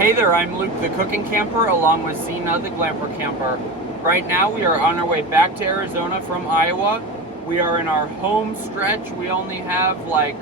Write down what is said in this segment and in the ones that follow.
Hey there, I'm Luke the Cookin camper along with Zena the Glamper camper. Right now we are on our way back to Arizona from Iowa. We are in our home stretch. We only have like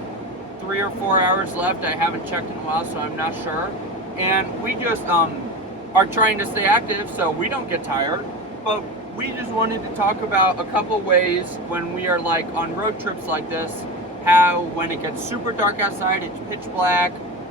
3 or 4 hours left. I haven't checked in a while, so I'm not sure. And we just are trying to stay active so we don't get tired. But we just wanted to talk about a couple ways when we are like on road trips like this, how when it gets super dark outside, it's pitch black,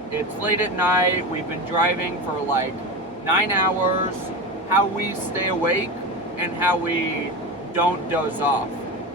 it's late at night, we've been driving for like 9 hours, how we stay awake and how we don't doze off.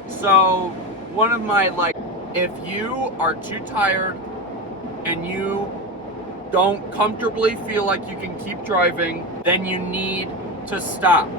So one of my if you are too tired and you don't comfortably feel like you can keep driving, then you need to stop.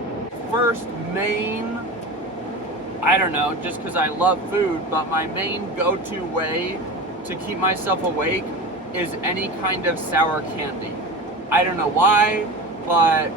First main, I don't know, just because I love food, but my main go-to way to keep myself awake is any kind of sour candy. I don't know why, but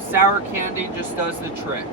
sour candy just does the trick.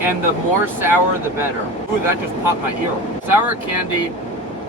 And the more sour, the better. Ooh, that just popped my ear. Sour candy,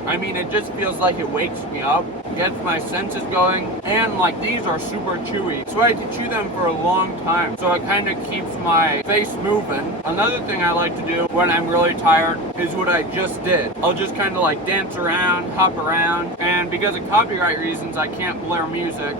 I mean, it just feels like it wakes me up, gets my senses going, and like these are super chewy. So I had to chew them for a long time. So it kind of keeps my face moving. Another thing I like to do when I'm really tired is what I just did. I'll just kind of like dance around, hop around, and because of copyright reasons, I can't blare music.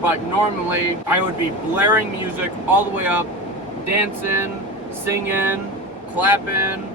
But normally I would be blaring music all the way up, dancing, singing, clapping,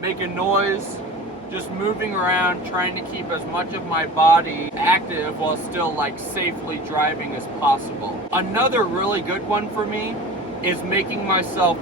making noise, just moving around, trying to keep as much of my body active while still like safely driving as possible. Another really good one for me is making myself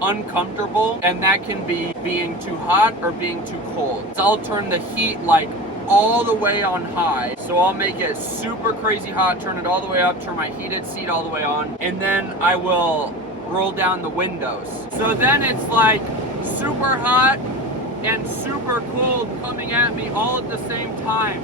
uncomfortable, and that can be being too hot or being too cold. So I'll turn the heat like all the way on high. So I'll make it super crazy hot, turn it all the way up, turn my heated seat all the way on, and then I will roll down the windows. So then it's like super hot and super cold coming at me all at the same time.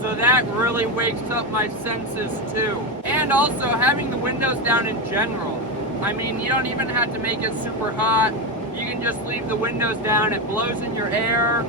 So that really wakes up my senses too. And also having the windows down in general. I mean, you don't even have to make it super hot. You can just leave the windows down. It blows in your air.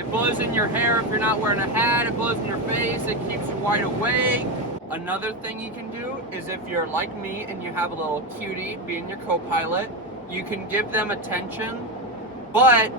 It blows in your hair if you're not wearing a hat. It blows in your face. It keeps you wide awake. Another thing you can do is if you're like me and you have a little cutie being your co-pilot, you can give them attention, but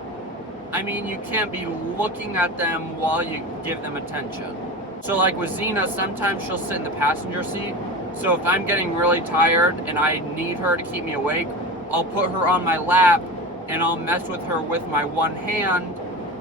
I mean, you can't be looking at them while you give them attention. So like with Zena, sometimes she'll sit in the passenger seat. So if I'm getting really tired and I need her to keep me awake, I'll put her on my lap and I'll mess with her with my one hand,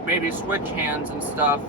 maybe switch hands and stuff.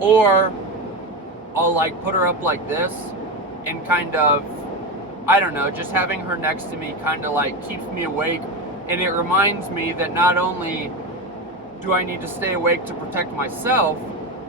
Or I'll like put her up like this and kind of, I don't know, just having her next to me kind of like keeps me awake. And it reminds me that not only do I need to stay awake to protect myself,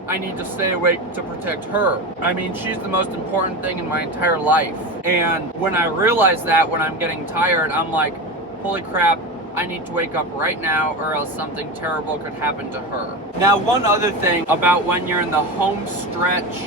I need to stay awake to protect her. I mean, she's the most important thing in my entire life. And when I realize that when I'm getting tired, I'm like, holy crap, I need to wake up right now or else something terrible could happen to her. Now, one other thing about when you're in the home stretch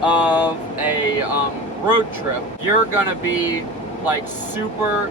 of a road trip, you're gonna be like super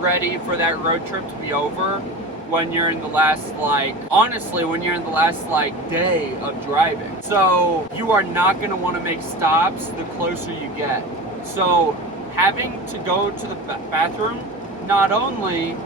ready for that road trip to be over when you're in the last when you're in the last day of driving. So you are not going to want to make stops the closer you get. So having to go to the bathroom not only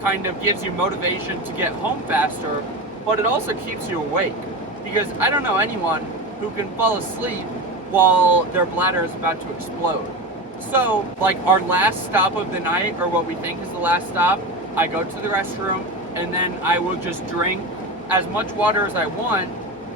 kind of gives you motivation to get home faster, but it also keeps you awake. Because I don't know anyone who can fall asleep while their bladder is about to explode. So like our last stop of the night, or what we think is the last stop, I go to the restroom, and then I will just drink as much water as I want,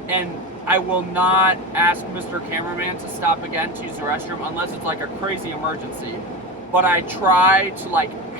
and I will not ask Mr. Cameraman to stop again to use the restroom unless it's like a crazy emergency. But I try to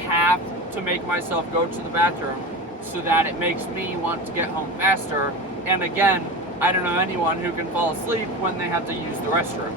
have to make myself go to the bathroom so that it makes me want to get home faster. And again, I don't know anyone who can fall asleep when they have to use the restroom.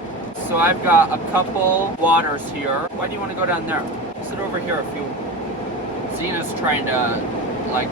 So I've got a couple waters here. Why do you want to go down there? Sit over here if you... Zena's trying to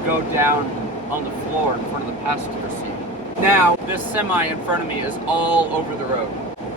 go down on the floor in front of the passenger seat. Now, this semi in front of me is all over the road.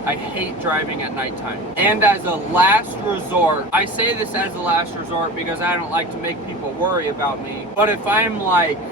I hate driving at nighttime. And as a last resort, I say this as a last resort because I don't like to make people worry about me. But if I'm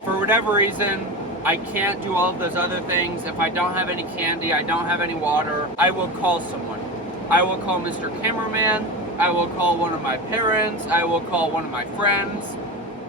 for whatever reason, I can't do all of those other things. If I don't have any candy, I don't have any water, I will call someone. I will call Mr. Cameraman, I will call one of my parents, I will call one of my friends,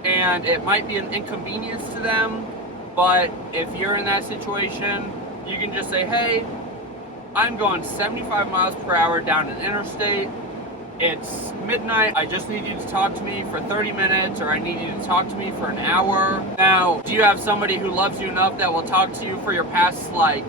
and it might be an inconvenience to them, but if you're in that situation, you can just say, hey, I'm going 75 miles per hour down an interstate. It's midnight. I just need you to talk to me for 30 minutes, or I need you to talk to me for an hour. Now, do you have somebody who loves you enough that will talk to you for your last 3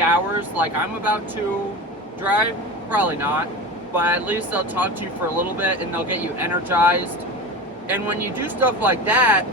hours like I'm about to drive? Probably not, but at least they'll talk to you for a little bit and they'll get you energized. And when you do stuff like that,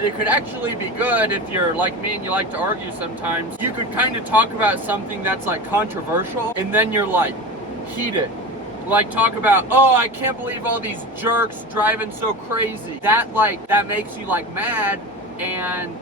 it could actually be good if you're like me and you like to argue sometimes. You could kind of talk about something that's like controversial, and then you're like heated. Like talk about, oh, I can't believe all these jerks driving so crazy. That makes you like mad, and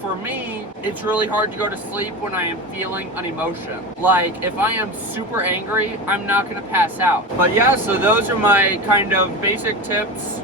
for me, it's really hard to go to sleep when I am feeling an emotion. Like if I am super angry, I'm not gonna pass out. But yeah, so those are my kind of basic tips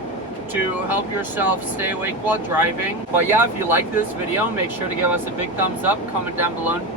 to help yourself stay awake while driving. But yeah, if you like this video, make sure to give us a big thumbs up, comment down below, and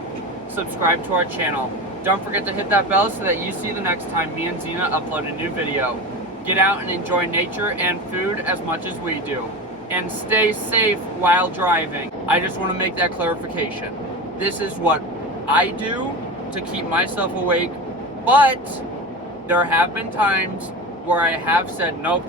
subscribe to our channel. Don't forget to hit that bell so that you see the next time me and Xena upload a new video. Get out and enjoy nature and food as much as we do. And stay safe while driving. I just want to make that clarification. This is what I do to keep myself awake, but there have been times where I have said, nope,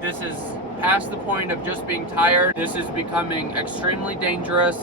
this is past the point of just being tired. This is becoming extremely dangerous.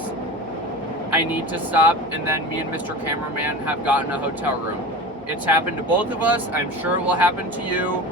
I need to stop, and then me and Mr. Cameraman have gotten a hotel room. It's happened to both of us. I'm sure it will happen to you.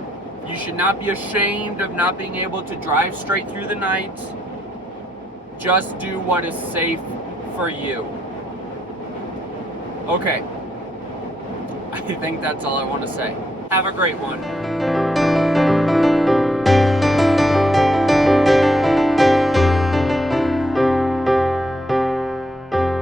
You should not be ashamed of not being able to drive straight through the night. Just do what is safe for you. Okay. I think that's all I want to say. Have a great one.